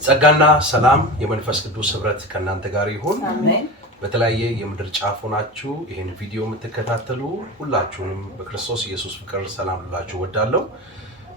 ጸጋና ሰላም የመንፈስ ቅዱስ ህብረት ከናንተ ጋር ይሁን። አሜን። በተለያየ የምድር ጫፍ ሆናችሁ ይሄን ቪዲዮ የምትከታተሉ ሁላችሁንም በክርስቶስ ኢየሱስ ፍቅር ሰላም ልላችሁ ወዳለሁ።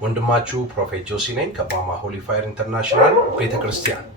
ወንድማችሁ ፕሮፌት ጆሲ ነኝ ከባማ ሆሊ ፋየር ኢንተርናሽናል ቤተክርስቲያን።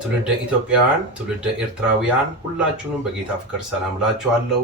ትውልደ ኢትዮጵያውያን፣ ትውልደ ኤርትራውያን ሁላችሁንም በጌታ ፍቅር ሰላም ልላችኋለሁ።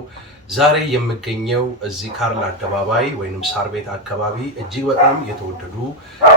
ዛሬ የምገኘው እዚህ ካርል አደባባይ ወይንም ሳር ቤት አካባቢ እጅግ በጣም የተወደዱ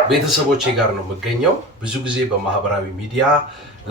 ቤተሰቦቼ ጋር ነው የምገኘው። ብዙ ጊዜ በማህበራዊ ሚዲያ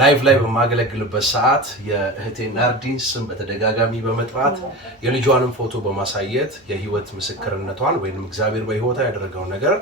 ላይቭ ላይ በማገለግልበት ሰዓት የእህቴ ናርዲን ስም በተደጋጋሚ በመጥራት የልጇንም ፎቶ በማሳየት የህይወት ምስክርነቷን ወይንም እግዚአብሔር በህይወቷ ያደረገው ነገር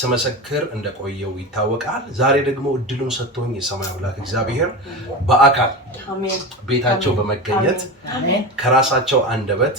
ስመሰክር እንደቆየው ይታወቃል። ዛሬ ደግሞ እድሉን ሰጥቶኝ የሰማይ አምላክ እግዚአብሔር በአካል ቤታቸው በመገኘት ከራሳቸው አንደበት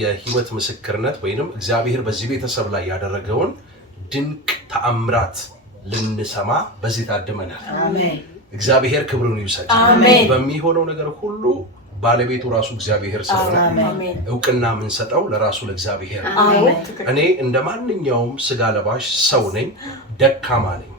የህይወት ምስክርነት ወይንም እግዚአብሔር በዚህ ቤተሰብ ላይ ያደረገውን ድንቅ ተአምራት ልንሰማ በዚህ ታድመናል። አሜን። እግዚአብሔር ክብሩን ይውሰድ። በሚሆነው ነገር ሁሉ ባለቤቱ ራሱ እግዚአብሔር ስለሆነ እውቅና ምን ሰጠው ለራሱ ለእግዚአብሔር። እኔ እንደማንኛውም ስጋ ለባሽ ሰው ነኝ፣ ደካማ ነኝ።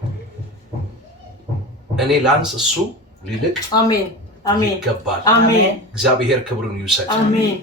እኔ ላንስ እሱ ሊልቅ ይገባል። እግዚአብሔር ክብሩን ይውሰድ።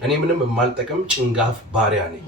እኔ ምንም የማልጠቅም ጭንጋፍ ባሪያ ነኝ።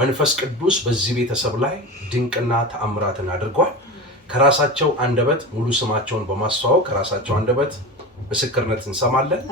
መንፈስ ቅዱስ በዚህ ቤተሰብ ላይ ድንቅና ተአምራትን አድርጓል። ከራሳቸው አንደበት ሙሉ ስማቸውን በማስተዋወቅ ከራሳቸው አንደበት ምስክርነት እንሰማለን።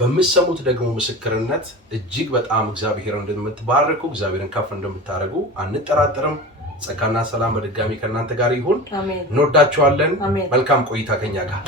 በሚሰሙት ደግሞ ምስክርነት እጅግ በጣም እግዚአብሔር እንደምትባረኩ እግዚአብሔርን ከፍ እንደምታረጉ አንጠራጠርም። ጸጋና ሰላም በድጋሚ ከናንተ ጋር ይሁን። እንወዳችኋለን። መልካም ቆይታ ከኛ ጋር።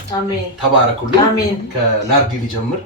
ተባረኩልኝ። ከናርዲ ሊጀምር።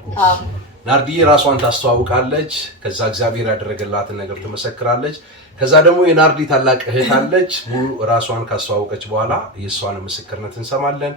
ናርዲ ራሷን ታስተዋውቃለች፣ ከዛ እግዚአብሔር ያደረገላትን ነገር ትመሰክራለች። ከዛ ደግሞ የናርዲ ታላቅ እህት አለች። ሙሉ ራሷን ካስተዋወቀች በኋላ የሷን ምስክርነት እንሰማለን።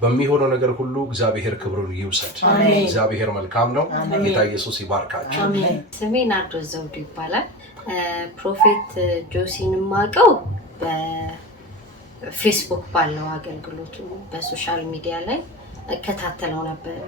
በሚሆነው ነገር ሁሉ እግዚአብሔር ክብሩን ይውሰድ። እግዚአብሔር መልካም ነው። ጌታ ኢየሱስ ይባርካችሁ። ስሜ ናርዶስ ዘውዱ ይባላል። ፕሮፌት ጆሲን ማቀው በፌስቡክ ባለው አገልግሎቱ በሶሻል ሚዲያ ላይ እከታተለው ነበር።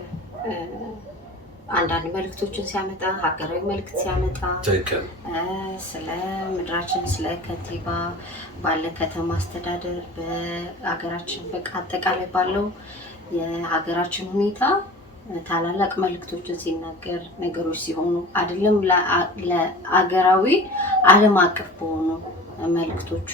አንዳንድ መልእክቶችን ሲያመጣ፣ ሀገራዊ መልእክት ሲያመጣ ስለ ምድራችን፣ ስለ ከንቲባ ባለ ከተማ አስተዳደር በሀገራችን በቃ አጠቃላይ ባለው የሀገራችን ሁኔታ ታላላቅ መልእክቶችን ሲናገር ነገሮች ሲሆኑ አይደለም ለአገራዊ ዓለም አቀፍ በሆኑ መልእክቶቹ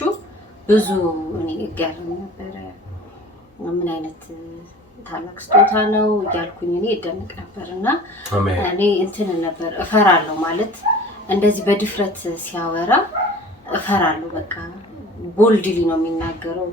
ብዙ እኔ እገርም ነበረ። ምን አይነት ታላቅ ስጦታ ነው እያልኩኝ እኔ እደነቅ ነበርና እኔ እንትን ነበር እፈራለሁ ማለት እንደዚህ በድፍረት ሲያወራ እፈራለሁ። በቃ ቦልድሊ ነው የሚናገረው።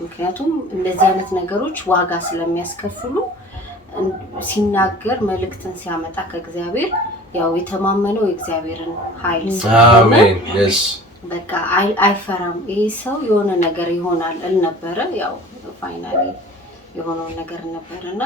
ምክንያቱም እንደዚህ አይነት ነገሮች ዋጋ ስለሚያስከፍሉ ሲናገር መልእክትን ሲያመጣ ከእግዚአብሔር ያው የተማመነው የእግዚአብሔርን ኃይል ስለሆነ በቃ አይፈራም። ይሄ ሰው የሆነ ነገር ይሆናል ነበረ። ያው ፋይናሊ የሆነው ነገር ነበርና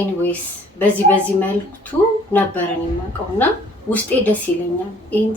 ኤኒዌይስ በዚህ መልክቱ ነበረን የማውቀውና ውስጤ ደስ ይለኛል።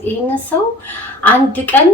ይሄን ሰው አንድ ቀን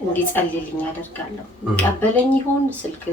እንዲጸልይልኝ አደርጋለሁ። ይቀበለኝ ይሆን ስልክ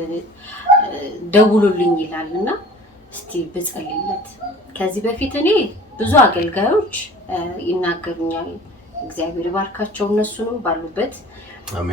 ደውሉልኝ ይላልና እስቲ ብጸልይለት። ከዚህ በፊት እኔ ብዙ አገልጋዮች ይናገሩኛል። እግዚአብሔር ባርካቸው፣ እነሱንም ባሉበት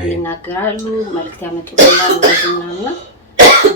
ይናገራሉ፣ መልእክት ያመጡልኛል ወዝናና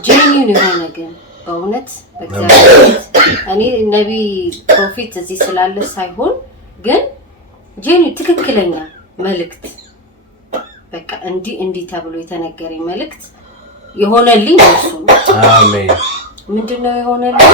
ጄኒን የሆነ ግን በእውነት በእግዚአብሔር እኔ ነቢይ ፕሮፌት እዚህ ስላለ ሳይሆን ግን ጄኒ ትክክለኛ መልእክት በቃ እንዲህ ተብሎ የተነገረኝ መልእክት የሆነልኝ እሱ ነው። አሜን። ምንድነው የሆነልኝ?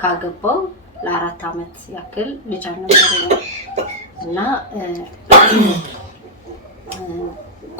ካገባው ለ4 ዓመት ያክል ልጅ አልነበረኝም እና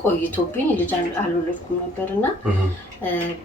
ቆይቶብኝ ልጅ አልወለድኩም ነበርና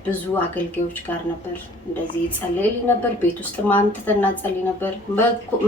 ብዙ አገልጋዮች ጋር ነበር እንደዚህ ጸልይልኝ ነበር። ቤት ውስጥ ማምጥተና ጸልይ ነበር።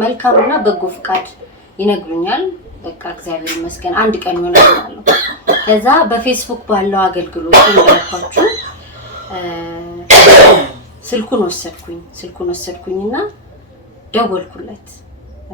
መልካምና በጎ ፍቃድ ይነግሩኛል። በቃ እግዚአብሔር ይመስገን አንድ ቀን ይሆናል። ከዛ በፌስቡክ ባለው አገልግሎት እንደልኳችሁ ስልኩን ወሰድኩኝና ደወልኩለት።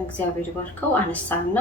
እግዚአብሔር ይባርከው አነሳና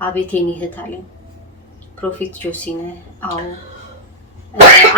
አቤቴን ይህት አለኝ። ፕሮፌት ጆሲ ነህ? አዎ።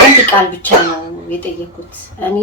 አንድ ቃል ብቻ ነው የጠየኩት። እኔ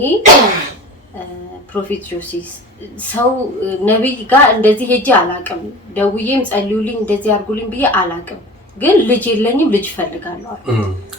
ፕሮፌት ጆሲ ሰው ነብይ ጋር እንደዚህ ሄጄ አላቅም፣ ደውዬም ጸልዩልኝ እንደዚህ አድርጉልኝ ብዬ አላቅም፣ ግን ልጅ የለኝም ልጅ ፈልጋለሁ።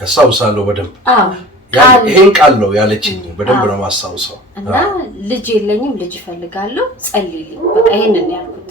አሳውሳለሁ በደንብ። አዎ ይሄን ቃል ነው ያለችኝ በደንብ ነው ማሳውሰው እና ልጅ የለኝም ልጅ እፈልጋለሁ ጸልይልኝ በቃ ይሄንን ያልኩት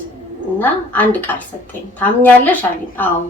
እና አንድ ቃል ሰጠኝ ታምኛለሽ አለኝ አዎ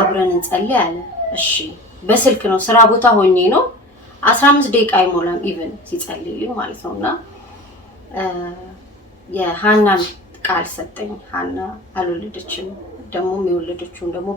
አብረን እንጸልይ አለ እሺ በስልክ ነው ስራ ቦታ ሆኜ ነው 15 ደቂቃ አይሞላም ኢቭን ሲጸልይልኝ ማለት ነውና የሃናን ቃል ሰጠኝ ሃና አልወለደችም ደግሞ የወለደችው ደግሞ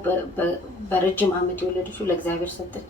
በረጅም አመት የወለደችው ለእግዚአብሔር ሰጠች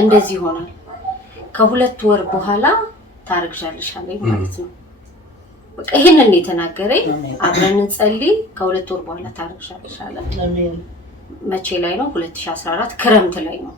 እንደዚህ ይሆናል ከሁለት ወር በኋላ ታረግዣለሽ አለኝ ማለት ነው በቃ ይሄንን የተናገረኝ አብረን እንጸልይ ከሁለት ወር በኋላ ታረግዣለሽ አለ አሜን መቼ ላይ ነው 2014 ክረምት ላይ ነው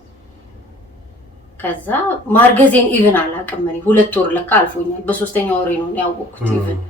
ከዛ ማርገዜን ኢቭን አላቀም እኔ ሁለት ወር ለካ አልፎኛል በሶስተኛው ወሬ ነው ያወቅኩት ኢቭን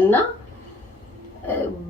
እና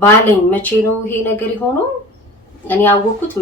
ባለኝ መቼ ነው ይሄ ነገር የሆነው እኔ ያወቅኩት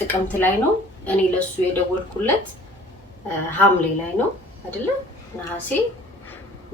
ጥቅምት ላይ ነው እኔ ለሱ የደወልኩለት ሐምሌ ላይ ነው አይደለ ነሐሴ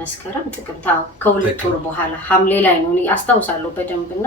መስከረም ጥቅምት ከሁለት ወር በኋላ ሐምሌ ላይ ነው እኔ አስታውሳለሁ በደንብና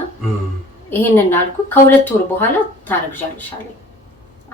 ይሄንን አልኩ ከሁለት ወር በኋላ ታረግዣለሽ አለኝ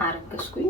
አረገዝኩኝ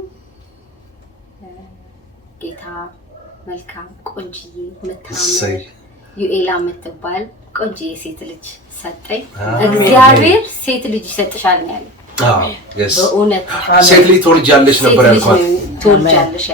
ጌታ መልካም ቆንጂዬ መታመር ዩኤላ የምትባል ቆንጂዬ ሴት ልጅ ሰጠኝ እግዚአብሔር ሴት ልጅ ይሰጥሻል ነው ያለው በእውነት ሴት ልጅ ትወልጃለሽ ነበር ያልኳት ትወልጃለሽ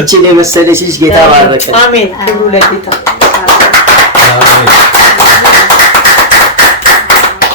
እቺ ነው መሰለሽ ጌታ ባረከ አሜን ክብሩ ለጌታ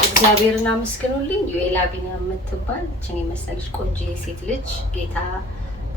እግዚአብሔርን አመስግኑልኝ ዩኤላ ቢኒያም የምትባል እቺ መሰለሽ ቆንጂዬ ሴት ልጅ ጌታ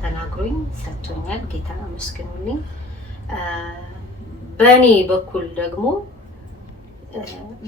ተናግሮኝ ሰጥቶኛል ጌታ አመስግኑልኝ በኔ በኩል ደግሞ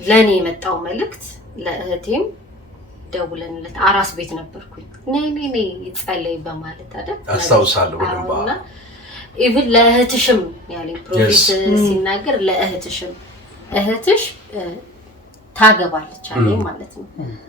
ለኔ የመጣው መልእክት ለእህቴም ደውለንለት አራስ ቤት ነበርኩኝ ነይ ይጸልይ በማለት አይደል አስታውሳለሁ ወንባ ኢቭን ለእህትሽም ያለኝ ፕሮፌት ሲናገር ለእህትሽም እህትሽ ታገባለች አለኝ ማለት ነው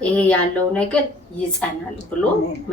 ይሄ ያለው ነገር ይጸናል ብሎ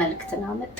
መልእክትና መጣ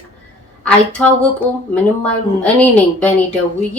አይታወቁም ምንም አይሉ እኔ ነኝ በኔ ደውዬ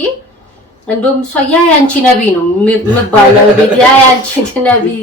እንደውም እሷ ያ ያንቺ ነብይ ነው ምባለው ቤት ያ ያንቺ ነብይ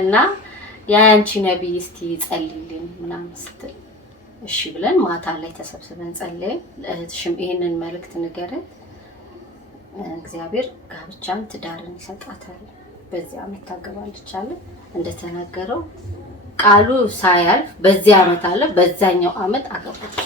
እና ያ ያንቺ ነብይ እስቲ ጸልይልኝ ምናምን ስትል እሺ ብለን ማታ ላይ ተሰብስበን ጸለይን ለእህትሽም ይሄንን መልእክት ንገረት እግዚአብሔር ጋብቻን ትዳርን ይሰጣታል በዚህ አመት ታገባለች አለ እንደተናገረው ቃሉ ሳያልፍ በዚህ አመት አለ በዛኛው አመት አገባች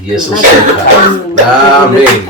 ኢየሱስ አሜን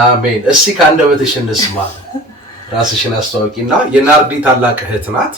አሜን እስቲ ካንደበትሽ እንስማ ራስሽን አስተዋውቂና የናርዲ ታላቅ እህት ናት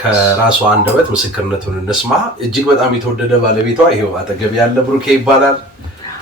ከራሷ አንደበት ምስክርነቱን እንስማ እጅግ በጣም የተወደደ ባለቤቷ ይሄው አጠገብ ያለ ብሩኬ ይባላል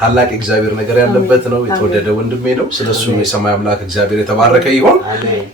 ታላቅ እግዚአብሔር ነገር ያለበት ነው የተወደደ ወንድሜ ነው ስለሱ የሰማይ አምላክ እግዚአብሔር የተባረከ ይሁን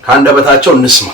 ካንደበታቸው እንስማ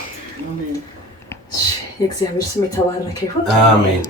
የእግዚአብሔር ስም የተባረከ ይሁን አሜን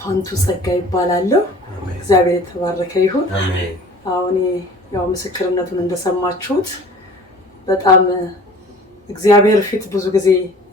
ፋንቱ ጸጋ ይባላል እግዚአብሔር የተባረከ ይሁን አሜን አሁን ያው ምስክርነቱን እንደሰማችሁት በጣም እግዚአብሔር ፊት ብዙ ጊዜ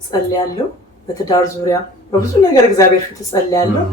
ጸልያለሁ በትዳር ዙሪያ በብዙ ነገር እግዚአብሔር ፊት ጸልያለሁ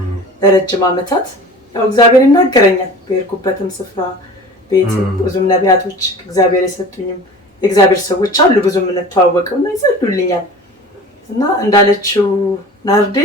ለረጅም አመታት ያው እግዚአብሔር ይናገረኛል በርኩበትም ስፍራ ቤት ብዙም ነቢያቶች እግዚአብሔር የሰጡኝም እግዚአብሔር ሰዎች አሉ ብዙም እንተዋወቀውና ይጸልዩልኛል እና እንዳለችው ናርዲ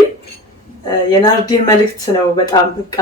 የናርዲን መልእክት ነው በጣም በቃ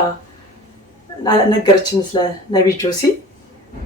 ነገርችን ስለ ነብይ ጆሲ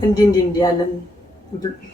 እንዲ ያለን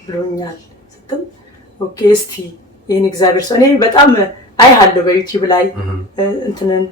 ብሎኛል ስትል ኦኬ እስቲ ይሄን እግዚአብሔር ሰው እኔ በጣም አይሃለሁ በዩቲዩብ ላይ እንትንን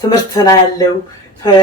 ትምህርትና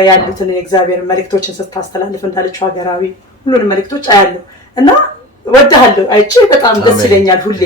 ያሉትን የእግዚአብሔር መልእክቶችን ስታስተላልፍ እንዳለችው ሀገራዊ ሁሉንም መልእክቶች አያለሁ እና ወደሃለሁ አይቼ በጣም ደስ ይለኛል ሁሌ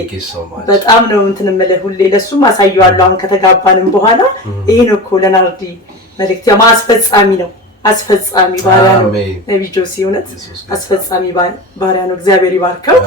በጣም ነው እንትን መለ ሁሌ ለሱም አሳየዋለሁ አሁን ከተጋባንም በኋላ ይሄን እኮ ለናርዲ መልእክት የማስፈጻሚ ነው አስፈጻሚ ባሪያ ነው ነብይ ጆሲ እውነት አስፈጻሚ ባሪያ ነው እግዚአብሔር ይባርከው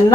እና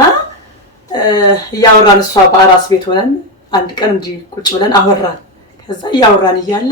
ያወራን እሷ በአራስ ቤት ሆነን አንድ ቀን እንጂ ቁጭ ብለን አወራን ከዛ ያወራን ይያለ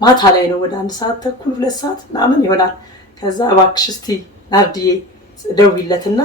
ማታ ላይ ነው ወደ 1 ሰዓት ተኩል 2 ሰዓት ምናምን ይሆናል ከዛ እባክሽ እስቲ ናርዲዬ ደውይለትና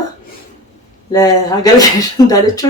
ለአገልጋይሽ እንዳለችው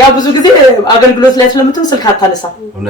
ያ ብዙ ጊዜ አገልግሎት ላይ ስለምትሆን ስልክ አታነሳ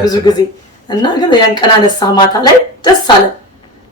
ብዙ ጊዜ እና ግን ያን ቀን አነሳ ማታ ላይ ደስ አለ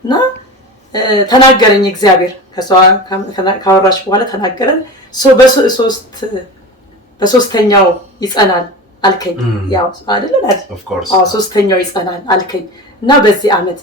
እና ተናገረኝ እግዚአብሔር ከሷ ካወራሽ በኋላ ተናገረን በሶስተኛው ይጸናል አልከኝ ያው አይደለም of course ሶስተኛው ይጸናል አልከኝ እና በዚህ አመት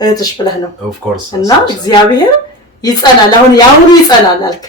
እህትሽ ብለህ ነው of course እና እግዚአብሔር ይጸናል አሁን ያሁኑ ይጸናል አልክ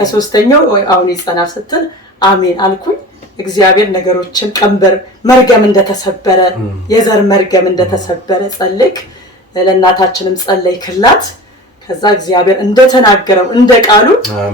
ከሶስተኛው አሁን ይጸናል ስትል አሜን አልኩኝ እግዚአብሔር ነገሮችን ቀንበር መርገም እንደተሰበረ የዘር መርገም እንደተሰበረ ጸልክ ለእናታችንም ጸለይክላት ከዛ እግዚአብሔር እንደተናገረው እንደቃሉ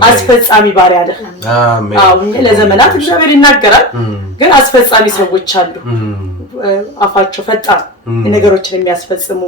አስፈጻሚ ባሪያ አለ አሜን አሁን ለዘመናት እግዚአብሔር ይናገራል ግን አስፈጻሚ ሰዎች አሉ አፋቸው ፈጣን ነገሮችን የሚያስፈጽሙ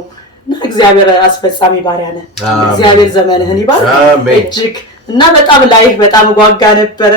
እና እግዚአብሔር አስፈጻሚ ባሪያ አለ እግዚአብሔር ዘመንህን ይባርክ እጅግ እና በጣም ላይክ በጣም ጓጋ ነበር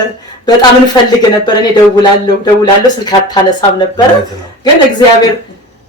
በጣም እንፈልግ ነበር እኔ ደውላለሁ ስልክ አታነሳም ነበር ግን እግዚአብሔር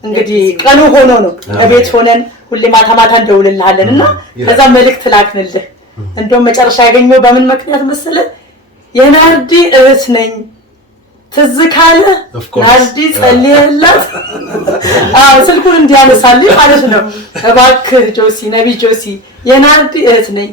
እንግዲህ ቀኑ ሆኖ ነው ለቤት ሆነን ሁሌ ማታ እንደውልልሃለንና ከዛ መልእክት ላክንልህ እንደውም መጨረሻ ያገኘው በምን ምክንያት መሰለ የናርዲ እህት ነኝ ትዝ ካለ ናርዲ ጸልየላት ስልኩን እንዲያነሳልኝ ማለት ነው እባክህ ነቢ ጆሲ የናርዲ እህት ነኝ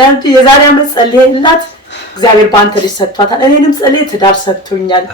ናርዲ የዛሬ አመት ጸልየላት እግዚአብሔር ባንተ ልጅ ሰጥቷታል እኔንም ጸልዬ ትዳር ሰጥቶኛል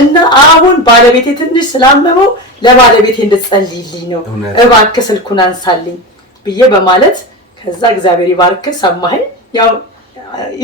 እና አሁን ባለቤቴ ትንሽ ስላመመው ለባለቤቴ እንድጸልይልኝ ነው እባክህ ስልኩን አንሳልኝ ብዬ በማለት ከዛ እግዚአብሔር ይባርክ ሰማኸኝ ያው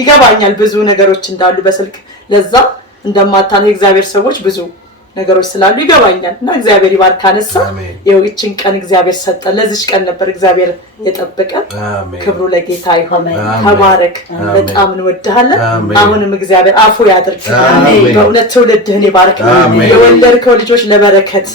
ይገባኛል ብዙ ነገሮች እንዳሉ በስልክ ለዛ እንደማታነው እግዚአብሔር ሰዎች ብዙ ነገሮች ስላሉ ይገባኛልና እግዚአብሔር ይባርክ አነሳ ይው እቺን ቀን እግዚአብሔር ሰጠ ለዚች ቀን ነበር እግዚአብሔር የጠበቀ ክብሩ ለጌታ ይሁን ተባረክ በጣም እንወድሃለን አሁንም እግዚአብሔር አፉ ያድርግ በእውነት ትውልድህን ይባርክ የወለድከው ልጆች ለበረከት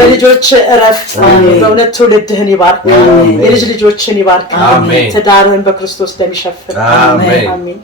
ለልጆች እረፍት በእውነት ትውልድህን ይባርክ የልጅ ልጆችን ይባርክ ትዳርህን በክርስቶስ ደም ይሸፍን አሜን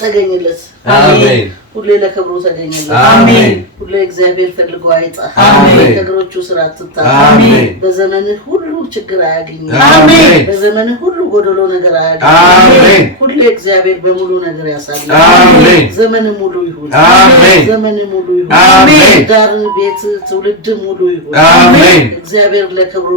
ተገኝለት አሜን ሁሌ ለክብሩ ተገኝለት አሜን ሁሌ እግዚአብሔር ፈልጎ አይጣ አሜን ነገሮቹ ስራት ትታ አሜን በዘመንህ ሁሉ ችግር አያገኝ አሜን በዘመንህ ሁሉ ጎደሎ ነገር አያገኝ አሜን ሁሌ እግዚአብሔር በሙሉ ነገር ያሳልፍ አሜን ዘመን ሙሉ ይሁን አሜን ዘመን ሙሉ ይሁን አሜን ዳር ቤት ትውልድ ሙሉ ይሁን አሜን እግዚአብሔር ለክብሩ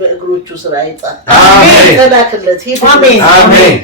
በእግሮቹ ስራ አይጣ አሜን ተላክለት አሜን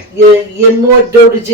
የሚወደው ልጅ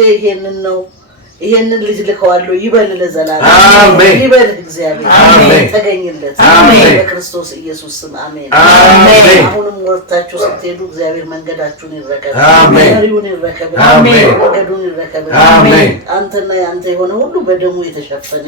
ይሄንን ልጅ ልከዋለሁ ይበል ለዘላለም አሜን ይበል እግዚአብሔር አሜን ተገኝለት አሜን በክርስቶስ ኢየሱስ ስም አሜን አሜን አሁንም ወርታችሁ ስትሄዱ እግዚአብሔር መንገዳችሁን ይረከብ አሜን መሪውን ይረከብ አሜን መንገዱን ይረከብ አሜን አንተና ያንተ የሆነ ሁሉ በደሙ የተሸፈነ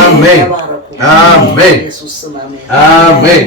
አሜን ተባረኩ አሜን ኢየሱስ ስም አሜን አሜን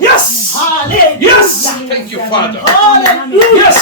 Yes! Yes! Thank you, Father. Yes!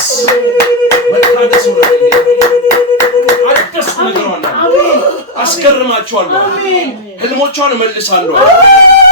አስገርማቸዋለሁ ህልሞቿን እመልሳለሁ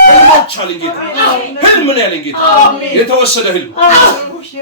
ህልሞች አለኝ ጌታ ህልም ነው ያለኝ ጌታ የተወሰደ ህልም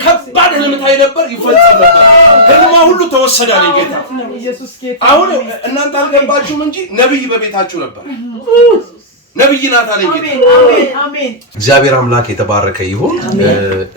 ከባድ ህልም ታይ ነበር ይፈጸም ነበር ህልሟ ሁሉ ተወሰደ አለኝ ጌታ አሁን እናንተ አልገባችሁም እንጂ ነብይ በቤታችሁ ነበር ነብይ ናት አለኝ ጌታ አሜን እግዚአብሔር አምላክ የተባረከ ይሁን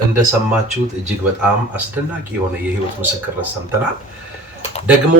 እንደሰማችሁት እጅግ በጣም አስደናቂ የሆነ የህይወት ምስክርነት ሰምተናል ደግሞ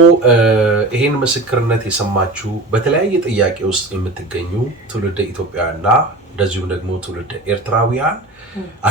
ይሄን ምስክርነት የሰማችሁ በተለያየ ጥያቄ ውስጥ የምትገኙ ትውልደ ኢትዮጵያውያንና እንደዚሁም ደግሞ ትውልደ ኤርትራውያን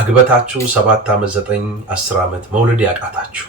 አግበታችሁ 7 አመት 9 10 አመት መውለድ ያቃታችሁ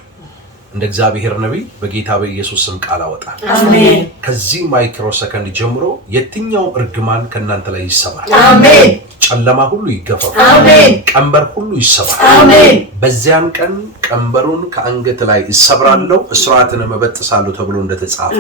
እንደ እግዚአብሔር ነብይ በጌታ በኢየሱስ ስም ቃል አወጣል አሜን ከዚህ ማይክሮ ሰከንድ ጀምሮ የትኛው እርግማን ከናንተ ላይ ይሰባል አሜን ጨለማ ሁሉ ይገፈፍ አሜን ቀንበር ሁሉ ይሰባል አሜን በዚያን ቀን ቀንበሩን ከአንገት ላይ ይሰብራለሁ እስራትን መበጥሳለሁ ተብሎ እንደተጻፈ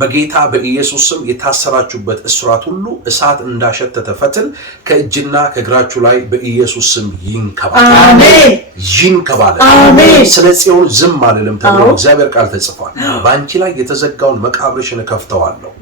በጌታ በኢየሱስ ስም የታሰራችሁበት እስራት ሁሉ እሳት እንዳሸተተ ፈትል ከእጅና ከእግራችሁ ላይ በኢየሱስ ስም ይንከባል አሜን ይንከባል አሜን ስለጽዮን ዝም አልልም ተብሎ እግዚአብሔር ቃል ተጽፏል ባንቺ ላይ የተዘጋውን መቃብርሽን ከፍተዋለሁ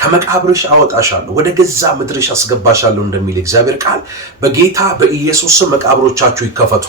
ከመቃብርሽ አወጣሻለሁ ወደ ገዛ ምድርሽ አስገባሻለሁ እንደሚል እግዚአብሔር ቃል በጌታ በኢየሱስ ስም መቃብሮቻችሁ ይከፈቱ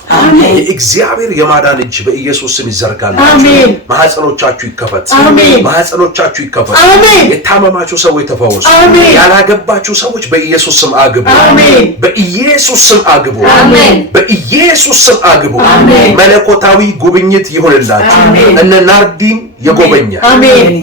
የእግዚአብሔር የማዳን እጅ በኢየሱስ ስም ይዘርጋል አሜን ማህፀኖቻችሁ ይከፈት አሜን ማህፀኖቻችሁ ይከፈት አሜን የታመማችሁ ሰዎች ተፈወሱ አሜን ያላገባችሁ ሰዎች በኢየሱስ ስም አግቡ አሜን በኢየሱስ ስም አግቡ አሜን በኢየሱስ ስም አግቡ አሜን መለኮታዊ ጉብኝት ይሁንላችሁ እነ ናርዲን የጎበኛ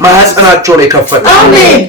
ማህፀናቸውን የከፈተ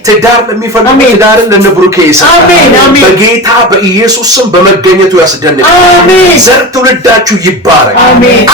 ትዳር ለሚፈልጉ ትዳርን ለነብሩኬ ይሰጣል በጌታ በኢየሱስ ስም በመገኘቱ ያስደንቃል ዘር ትውልዳችሁ ይባረክ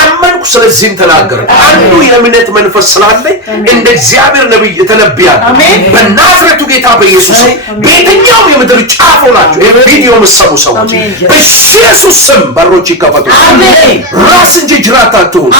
አመንኩ ስለዚህም ተናገረ አንዱ የእምነት መንፈስ ስላለ እንደ እግዚአብሔር ነብይ ተነብያለሁ በናዝሬቱ ጌታ በኢየሱስ በየትኛው የምድር ጫፍ ሆናችሁ የቪዲዮ መሰሙ ሰዎች በኢየሱስ ስም በሮች ይከፈቱ ራስ እንጂ ጅራት አትሁኑ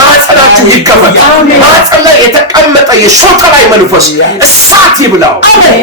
ማህፀናችሁ ይከፈት ማህፀን ላይ የተቀመጠ የሾተ ላይ መንፈስ እሳት ይብላው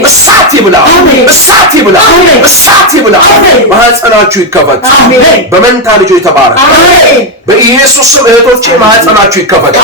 እሳት ይብላው እሳት ይብላው እሳት ይብላው ማህፀናችሁ ይከፈት በመንታ ልጆች ተባረክ በኢየሱስ ስም እህቶቼ ማህፀናችሁ ይከፈት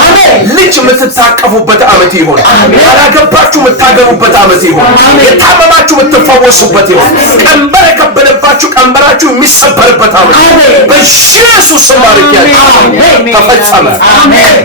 ልጅ የምትታቀፉበት ዓመት ይሁን ያላገባችሁ የምታገቡበት ዓመት ይሁን የታመማችሁ የምትፈወሱበት ይሁን ቀንበር የከበደባችሁ ቀንበራችሁ የሚሰበርበት ዓመት በኢየሱስ ስም ባርኪያችሁ ተፈጸመ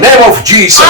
name of Jesus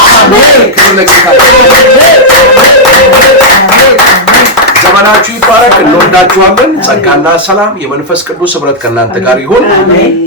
ዘመናችሁ ይባረክ እንወዳችኋለን ጸጋና ሰላም የመንፈስ ቅዱስ ኅብረት ከእናንተ ጋር ይሁን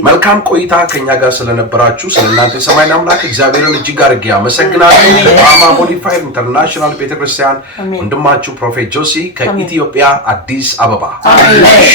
መልካም ቆይታ ከኛ ጋር ስለነበራችሁ ስለናንተ ሰማይና አምላክ እግዚአብሔርን እጅግ አድርጌ አመሰግናለሁ በአማ ሆሊ ፋየር ኢንተርናሽናል ቤተክርስቲያን ወንድማችሁ ፕሮፌት ጆሲ ከኢትዮጵያ አዲስ አበባ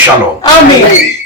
ሻሎም አሜን